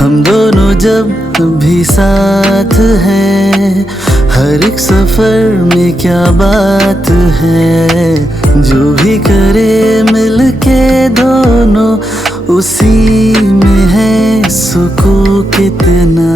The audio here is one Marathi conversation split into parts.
हम दोनों जब भी साथ हैं, हर एक सफर में क्या बात है, जो भी करे मिलके दोनों उसी में है सुकून कितना.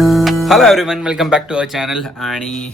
Hello everyone, welcome back to our channel. आणि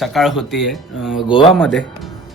सकाळ होती आहे गोवामध्ये,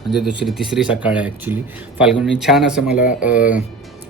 म्हणजे तिसरी सकाळ आहे ॲक्च्युली. फाल्गुनी छान असं मला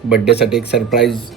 बड्डेसाठी एक सरप्राईज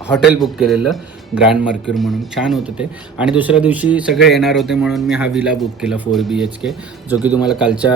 हॉटेल बुक केलेलं, ग्रँड मर्क्युरी म्हणून. छान होतं ते. आणि दुसऱ्या दिवशी सगळे येणार होते म्हणून मी हा विला बुक केला 4 BHK, जो की तुम्हाला कालच्या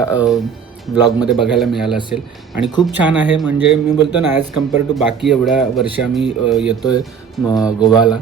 व्लॉगमध्ये बघायला मिळाला असेल. आणि खूप छान आहे. म्हणजे मी बोलतो ना, ॲज कम्पेअर टू बाकी एवढ्या वर्ष आम्ही येतो आहे गोव्याला,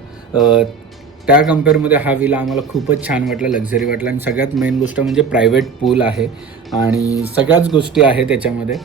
त्या कम्पेअरमध्ये हा विला आम्हाला खूपच छान वाटला, लक्झरी वाटला. आणि सगळ्यात मेन गोष्ट म्हणजे प्रायव्हेट पूल आहे आणि सगळ्याच गोष्टी आहेत त्याच्यामध्ये,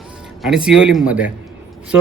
आणि सिओलिममध्ये आहे. सो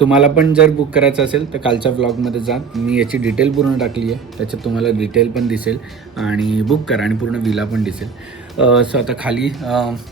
तुम्हाला पण जर बुक करायचं असेल तर कालच्या व्लॉगमध्ये जा, मी याची डिटेल पूर्ण टाकली आहे, त्याच्यात तुम्हाला डिटेल पण दिसेल आणि बुक करा आणि पूर्ण विला पण दिसेल. सो आता खाली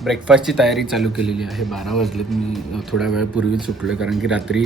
ब्रेकफास्टची तयारी चालू केलेली आहे. 12 वाजलेत. मी थोड्या वेळापूर्वीच सुटलो आहे, कारण की रात्री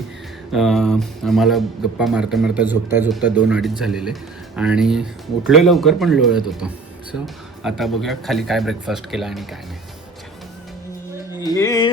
आम्हाला गप्पा मारता मारता झोपता 2-2:30 झालेले, आणि उठलो लवकर पण लोळत होतो. सो आता बघूया खाली काय ब्रेकफास्ट केला आणि काय नाही.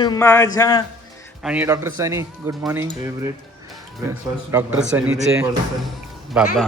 माझ्या आणि doctor Sunny, good morning. Favourite breakfast doctor सनीचे बाबा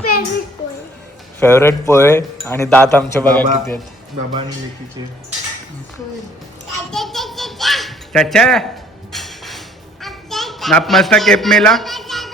फेवरेट पोहे, आणि दात आमच्या बघा किती आहेत. बाबा आणि लेकीचे चाचा नापमस्ता केप मेला,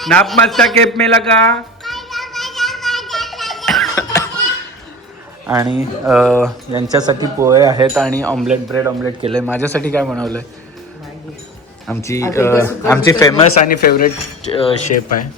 नापमस्ता केप मेला का. आणि यांच्यासाठी पोहे आहेत आणि ब्रेड ऑमलेट केलंय. माझ्यासाठी काय बनवलंय, आमची फेमस आणि फेवरेट शेफ आहे.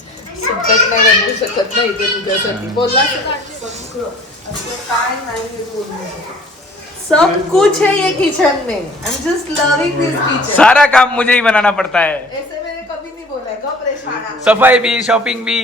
सब कुछ है ये किचन में. I am just loving this kitchen. सारा काम मुझे ही बनाना पड़ता है. ऐसे मैंने कभी नहीं बोला है. कब परेशान. सफाई भी, शॉपिंग भी.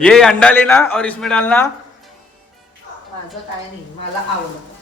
ये अंडा लेना और इसमें डालना. माझं काय नाही, मला आवडतं.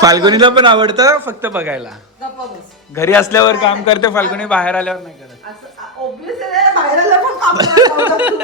फाल्गुनीला पण आवडतं, फक्त बघायला. गप्पा बस. घरी असल्यावर काम करते फाल्गुनी, बाहेर आल्यावर नाही करत. असं ऑब्वियसली बाहेर आलं पण काम करतो.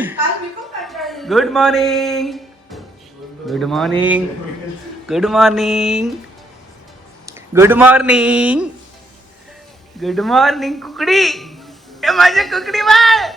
आज मी पण कंटाळली. Good morning, good morning, good morning, good morning, good morning. कुकडी, ए माझ्या कुकडी बाळ.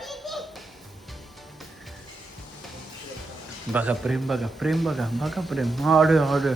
बघा प्रेम, बघा प्रेम, बघा बघा प्रेम. अरे अरे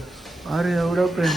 अरे एवढं प्रेम.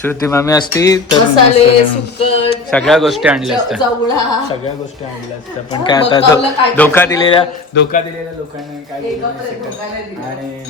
श्रुती मामी असती तर मसाले, सुकट, सगळ्या गोष्टी आणल्या असत्या, जवळा, सगळ्या गोष्टी आणल्या असत्या. पण काय आता धोका दिलेल्या लोकांना काय बोलू नाही शकत. आणि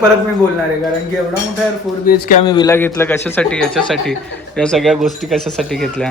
परत मी बोलणार आहे, कारण की एवढा मोठा 4 BHK आम्ही विला घेतला कशासाठी, याच्यासाठी. या सगळ्या गोष्टी कशासाठी घेतल्या.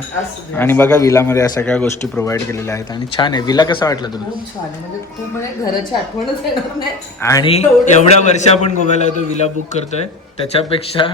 आणि बघा विलामध्ये या सगळ्या गोष्टी प्रोव्हाइड केलेल्या आहेत, आणि छान आहे. विला कसा वाटला तुला. खूप छान आहे. म्हणजे खूप म्हणजे घराची आठवणच येणार नाही. आणि एवढ्या वर्ष आपण गोव्याला तो विला बुक करतोय, त्याच्यापेक्षा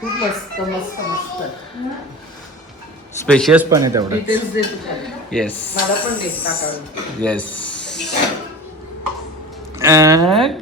खूप मस्त मस्त मस्त स्पेशियस पण आहे तेवढं. डिटेल्स दे तुला. येस मला पण दे टाकावून. येस.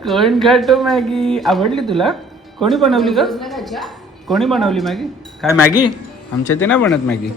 कोण खातो मॅगी. आवडली तुला. कोणी बनवली का, कोणी बनवली मॅगी. काय मॅगी, आमच्या इथे नाही बनत मॅगी.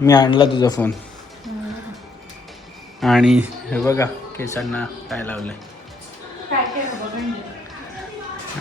मी आणला तुझा फोन. आणि हे बघा केसांना काय लावलंय.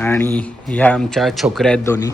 आणि ह्या आमच्या छोकऱ्या आहेत दोन्ही.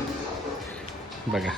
बघा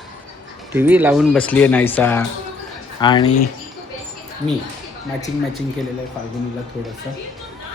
TV लावून बसली आहे नाहीसा. आणि मी मॅचिंग केलेलं आहे फाल्गुनीला थोडंसं,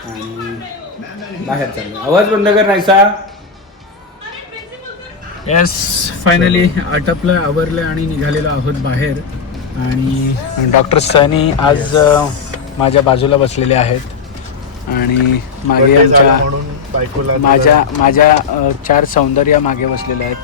आणि बाहेर चाललो. आवाज बंद कर नाहीसा. येस, फायनली आटपलं, आवरलं आणि निघालेलो आहोत बाहेर. आणि डॉक्टर सनी आज माझ्या बाजूला बसलेले आहेत, आणि मागे आमच्या माझ्या 4 सौंदर्या मागे बसलेल्या आहेत.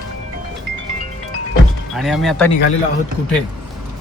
आणि आम्ही आता निघालेलो आहोत कुठे,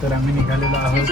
तर आम्ही निघालेलो आहोत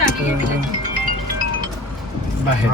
बाहेर.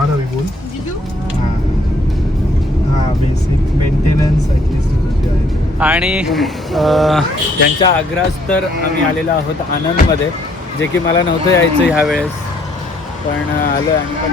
Basic maintenance. आणि त्यांच्या आग्रहास तर आम्ही आलेलो आहोत आनंदमध्ये, जे की मला नव्हतं यायचं ह्या वेळेस, पण आलं. आणि पण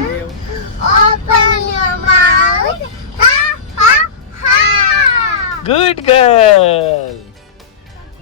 गुड गर्ल.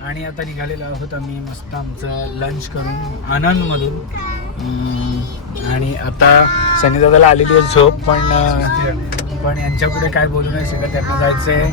आणि आता निघालेलो आहोत आम्ही मस्त आमचं लंच करून आनंदमधून. आणि आता सनीदादाला आलेली आहे झोप, पण यांच्या पुढे काय बोलू नाही शकत. त्यांना जायचं आहे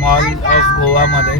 मॉल ऑफ गोवामध्ये.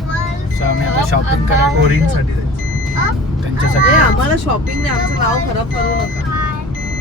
सो आम्ही आता शॉपिंग करायला पोरींसाठी जायचं. त्यांच्यासाठी. आम्हाला शॉपिंग नाही, आमचं नाव खराब करू नका.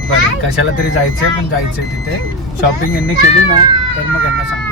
बरं, कशाला तरी जायचंय, पण जायचंय तिथे. शॉपिंग यांनी केली ना तर मग यांना सांगू.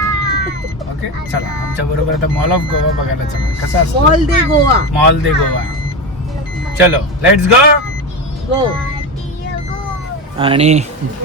ओके, चला आमच्या बरोबर आता मॉल ऑफ गोवा बघायला चला. कसा असतो मॉल दे गोवा. मॉल दे गोवा. चलो लेट्स गो. गो. आणि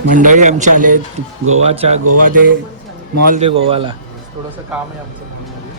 मंडळी आमची आले गोवा दे मॉल दे गोवाला. थोडंसं काम आहे आमचं.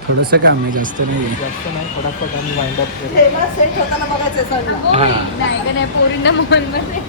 थोडंसं काम आहे, जास्त नाही. जास्त नाही, फटाफट आम्ही वाइंड अप करू. फेमस सेट होताना बघायचं सगळं. हां, पोरींना मॉलमध्ये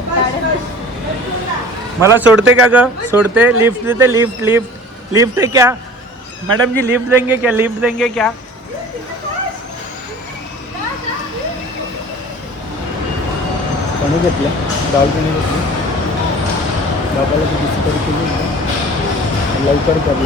मला सोडते का ग? सोडते, लिफ्ट देते. लिफ्ट है क्या मैडम जी? लिफ्ट देंगे क्या? कोणी घेतलं? डालटनी घेतली. बाबाला ती दुसरी तरी केली ना. लवकर कर.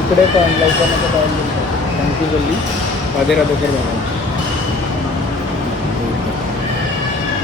इकडे पण लवकर नका पाहिजे. थँक्यू गल्ली राधे कर बाबा.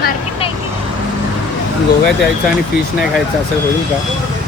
मार्केट नाही. गोव्यात यायचं आणि फिश नाही खायचं असं होईल का?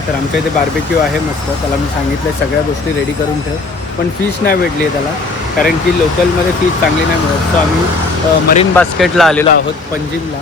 तर आमच्या इथे बार्बेक्यू आहे मस्त. त्याला मी सांगितलं सगळ्या गोष्टी रेडी करून ठेव, पण फिश नाही भेटली आहे त्याला, कारण की लोकलमध्ये फिश चांगली नाही मिळत. सो आम्ही मरीन बास्केटला आलेलो आहोत पंजिमला,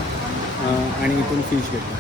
आणि इथून फिश घेतो.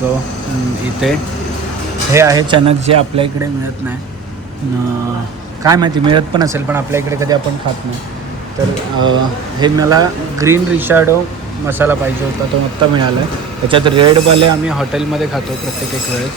सो इथे हे आहे चणक, जे आपल्या इकडे मिळत नाही. काय माहिती मिळत पण असेल, पण आपल्या इकडे कधी आपण खात नाही. तर हे मला ग्रीन रिशार्डो मसाला पाहिजे होता, तो आत्ता मिळाला आहे. त्याच्यात रेडवाले आम्ही हॉटेलमध्ये खातो प्रत्येक एक वेळेस.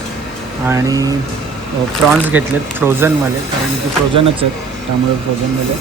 आणि प्रॉन्स घेतलेत फ्रोझनवाले, कारण की फ्रोझनच आहेत त्यामुळे फ्रोझनवाले.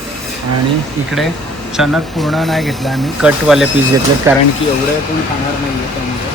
आणि इकडे चणक पूर्ण नाही घेतला आम्ही, कटवाले पीस घेतलेत, कारण की एवढे कोणी खाणार नाही आहे त्यामुळे.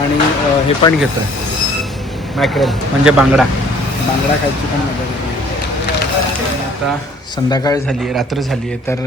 आणि हे पण घेतो आहे मॅक्रेल, म्हणजे बांगडा खायची पण मजा येते. आता संध्याकाळ झाली आहे, रात्र झाली आहे, तर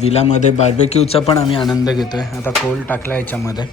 विलामध्ये बार्बेक्यूचा पण आम्ही आनंद घेतो आहे. आता कोल टाकला याच्यामध्ये,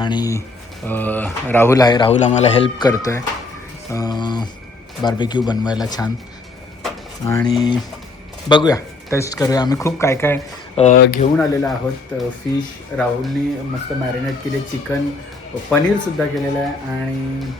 आणि राहुल आहे, राहुल आम्हाला हेल्प करतो आहे बार्बेक्यू बनवायला छान. आणि बघूया, टेस्ट करूया. आम्ही खूप काय घेऊन आलेलो आहोत. फिश राहुलनी मस्त मॅरिनेट केले, चिकन, पनीरसुद्धा केलेलं आहे, आणि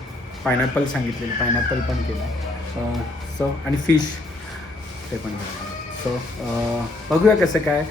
पायनॅपल सांगितलेलं, पायनॅपल पण केलं. सो आणि फिश ते पण केलं. सो बघूया कसं काय.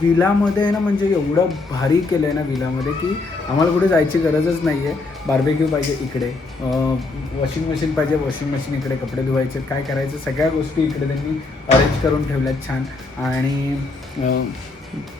विलामध्ये आहे ना, म्हणजे एवढं भारी केलं आहे ना विलामध्ये, की आम्हाला कुठे जायची गरजच नाही आहे. बार्बेक्यू पाहिजे इकडे, वॉशिंग मशीन पाहिजे, वॉशिंग मशीन इकडे, कपडे धुवायचे, काय करायचं सगळ्या गोष्टी इकडे त्यांनी अरेंज करून ठेवल्यात छान. आणि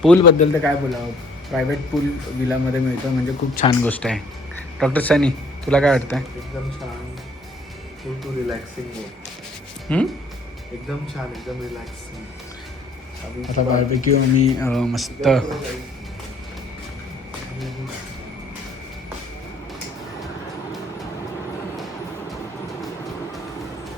पूलबद्दल तर काय बोलावं, प्रायव्हेट पूल विलामध्ये मिळतं, म्हणजे खूप छान गोष्ट आहे. डॉक्टर सनी, तुला काय वाटतं? एकदम छान, टू रिलॅक्सिंग. एकदम छान, एकदम रिलॅक्सिंग. आता बार्बेक्यू आम्ही मस्त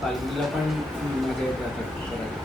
पालमीला पण मजा येते आता करायला.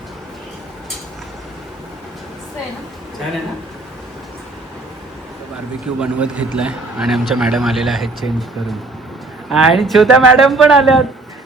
छान आहे ना. बार्बेक्यू बनवत घेतलाय, आणि आमच्या मॅडम आलेल्या आहेत चेंज करून, आणि छोट्या मॅडम पण आल्यात.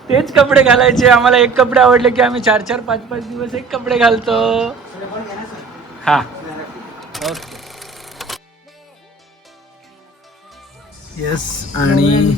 तेच कपडे घालायचे आम्हाला. एक कपडे आवडले की आम्ही 4-4, 5-5 दिवस एक कपडे घालतो. हां, ओके, येस. आणि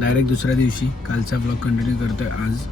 डायरेक्ट दुसऱ्या दिवशी कालचा ब्लॉग कंटिन्यू करतोय आज,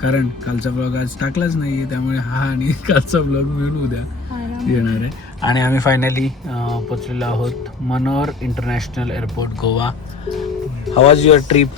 कारण कालचा ब्लॉग आज टाकलाच नाही आहे, त्यामुळे हा आणि कालचा ब्लॉग मिळून उद्या येणार आहे. आणि आम्ही फायनली पोचलेलो आहोत Manohar international airport, Goa. How was your trip?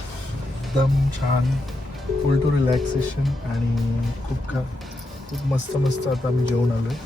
एकदम छान, फुल टू रिलॅक्सेशन, आणि खूप मस्त. आता आम्ही जेवण आलो आहे,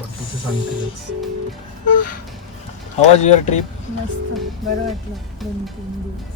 बाकीचे सांगतीलच. How was your trip? मस्त, बरं वाटलं 2-3 दिवस.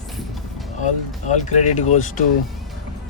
All credit goes to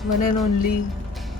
one and only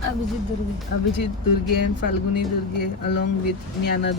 Abhijit Durge and Falguni Durge along with Nyana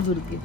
Durge.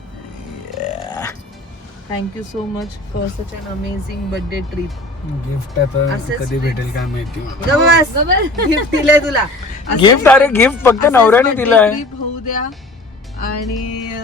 Thank you so much for such an amazing birthday trip. Gift आता असेच कधी भेटेल काय माहिती गिफ्ट दिलंय तुला गिफ्ट अरे गिफ्ट फक्त नवऱ्याने दिलाय ट्रिप होऊ द्या आणि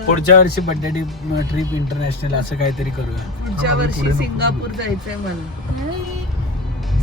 पुढच्या वर्षी बर्थडे ट्रिप इंटरनॅशनल असं काहीतरी करूया पुढच्या वर्षी सिंगापूर जायचंय मला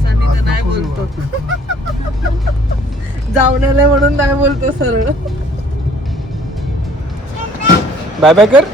सनी तर नाही बोलतो जाऊन आलंय म्हणून नाही बोलतो सरळ बाय बाय कर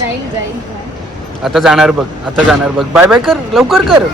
जाईल आता जाणार बघ बाय बाय कर लवकर कर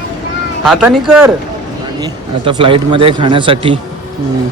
हाताने कर आणि आता फ्लाईट मध्ये खाण्यासाठी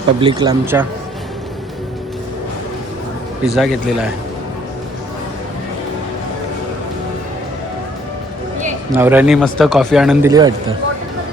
पब्लिकला आमच्या पिझ्झा घेतलेला आहे नवऱ्याने मस्त कॉफी आणून दिली वाटतं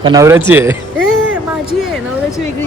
पण नवऱ्याची आहे ए माझी आहे नवऱ्याची वेगळी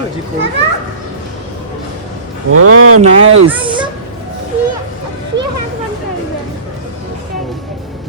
हो नाईस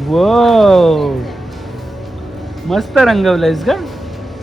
वो मस्त रंगवलंयस का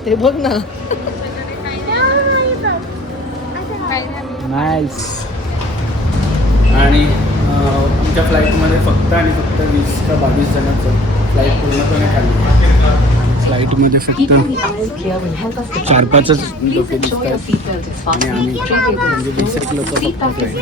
ते बघ ना नाईस आणि आमच्या फ्लाईटमध्ये फक्त आणि फक्त 20 का 22 जणांचं फ्लाईट पूर्णपणे खाली फ्लाईटमध्ये फक्त 4-5च लोक दिसत आहेत आणि आम्ही म्हणजे 20 एक लोक फक्त इथे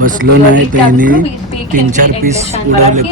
बसलो नाही त्याने 3-4 पीस उडवले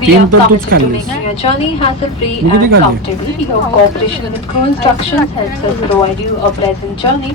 3 तर तूच खाल्लीस journey has a free किती and खाल्ली? comfortable. Your cooperation with crew instructions helps us provide you a pleasant journey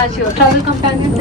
as your travel companions.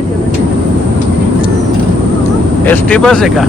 ST bus आहे का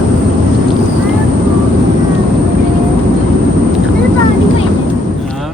हा.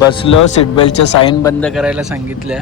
बसलो सीट बेल्टच्या साईन बंद करायला सांगितल्या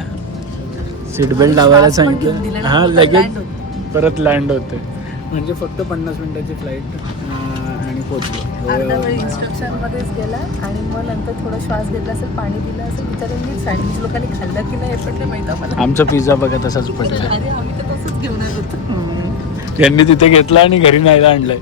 सीट बेल्ट लावायला सांगितलं हा लगेच परत लँड होते म्हणजे फक्त 50 मिनिटाची फ्लाईट आणि पोहोचलो अर्धा वेळ इन्स्ट्रक्शन मध्येच गेला आणि मग नंतर थोडा श्वास घेतला असेल पाणी दिलं असेल बिचाऱ्यांनी चायनीज लोकांनी खाल्लं की नाही हे पण नाही माहिती आम्हाला आमचा पिझ्झा बघा तसाच पडला अरे आम्ही तर तसंच घेऊन आलो होतो त्यांनी तिथे घेतला आणि घरी न्यायला आणलंय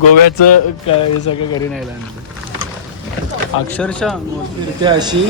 गोव्याचं काय हे सगळं घरी न्यायला आणलं अक्षरशः इथे अशी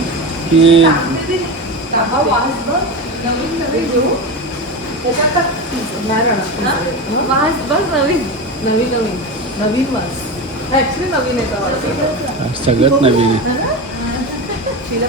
की वास बघ नवीन वास ऍक्च्युली नवीन येतं सगळ्यात नवीन आहे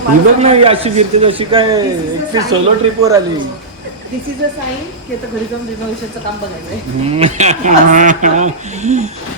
ही बघ ना ही अशी फिरते जशी काय एकटी सोलो ट्रिपवर आली दिस इज अ साईन की आता घरी जाऊन रिनोव्हेशनचं काम बघायचंय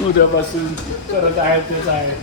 उद्यापासून करत आहे तेच आहे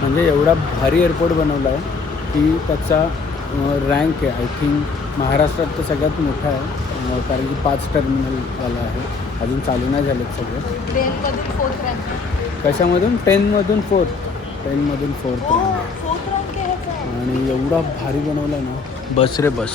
म्हणजे एवढा भारी एअरपोर्ट बनवला आहे की त्याचा रँक आहे आय थिंक महाराष्ट्रात तर सगळ्यात मोठा आहे कारण की 5 टर्मिनलवाला आहे अजून चालू नाही झालेत सगळे ट्रेनमधून 4th रँक कशामधून 10मधून 4th 10मधून 4th आणि एवढा भारी बनवला ना बस रे बस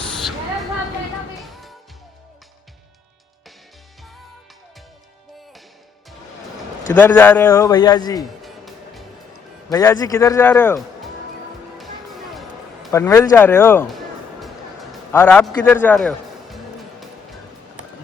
किधर जा रहे हो भैया जी किधर जा रहे हो पनवेल जा रहे हो और आप किधर जा रहे हो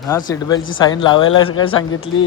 हां सीट बेल्टची साईन लावायला काय सांगितली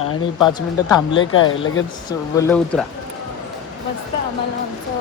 आणि 5 मिनिटं थांबले काय लगेच बोलले उतरा मस्त आम्हाला आमचं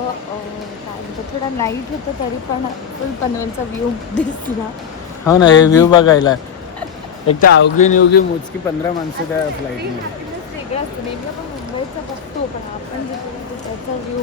काय म्हणतो थोडा नाईट होतं तरी पण फुल पनवेलचा व्ह्यू दिसला हो ना हे व्ह्यू बघायला एक तर अवघी मोजकी 15 माणसं त्या फ्लाईटमध्ये वेगळं असतं नेहमी आपण मुंबईचा बघतो पण आपण जिथे त्याचा व्ह्यू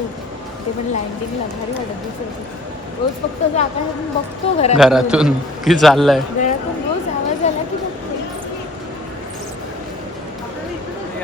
ते पण लँडिंगला भारी वाटत दिसत रोज फक्त जर आकाशातून बघतो घरातून की चाललंय घरातून रोज आवाज आला की बघते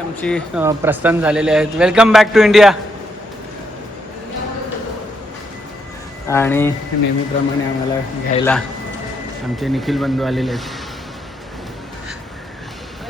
आमची प्रस्थान झालेले आहेत वेलकम बॅक टू इंडिया आणि नेहमीप्रमाणे आम्हाला घ्यायला आमचे निखिल बंधू आलेले आहेत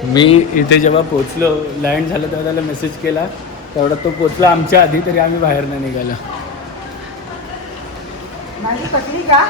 मी इथे जेव्हा पोचलो लँड झालं तेव्हा त्याला मेसेज केला तेवढा तो पोचला आमच्या आधी तरी आम्ही बाहेर नाही निघालो माझी पटली का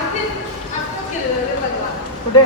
कुठे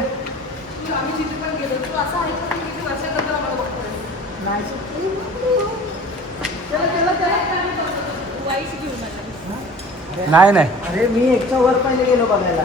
नाही अरे मी एकच्या वर पहिले गेलो बघायला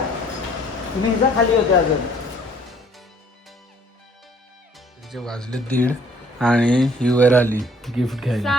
तुम्ही इजा खाली होते अजून जे वाजले 1:30 आणि ही वर आली गिफ्ट घ्यायला.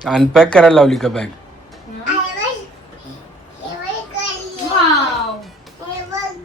अनपॅक करायला लावली का बॅग?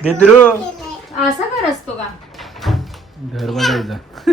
घेद्रू असा घर असतो का? घर बघायचा.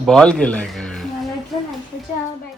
बॉल केलाय का? मला वाटलं नाश्त्याच्या बॅग.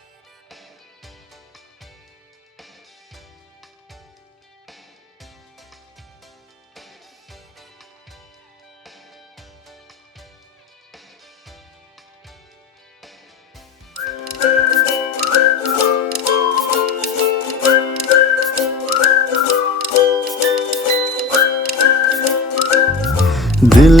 दिल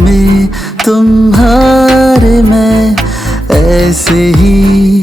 में तुम्हारे मैं ऐसे ही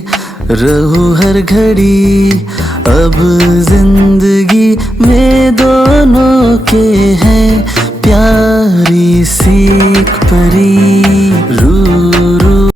रहूं हर घड़ी. अब जिंदगी में दोनों के हैं प्यारी सी एक परी.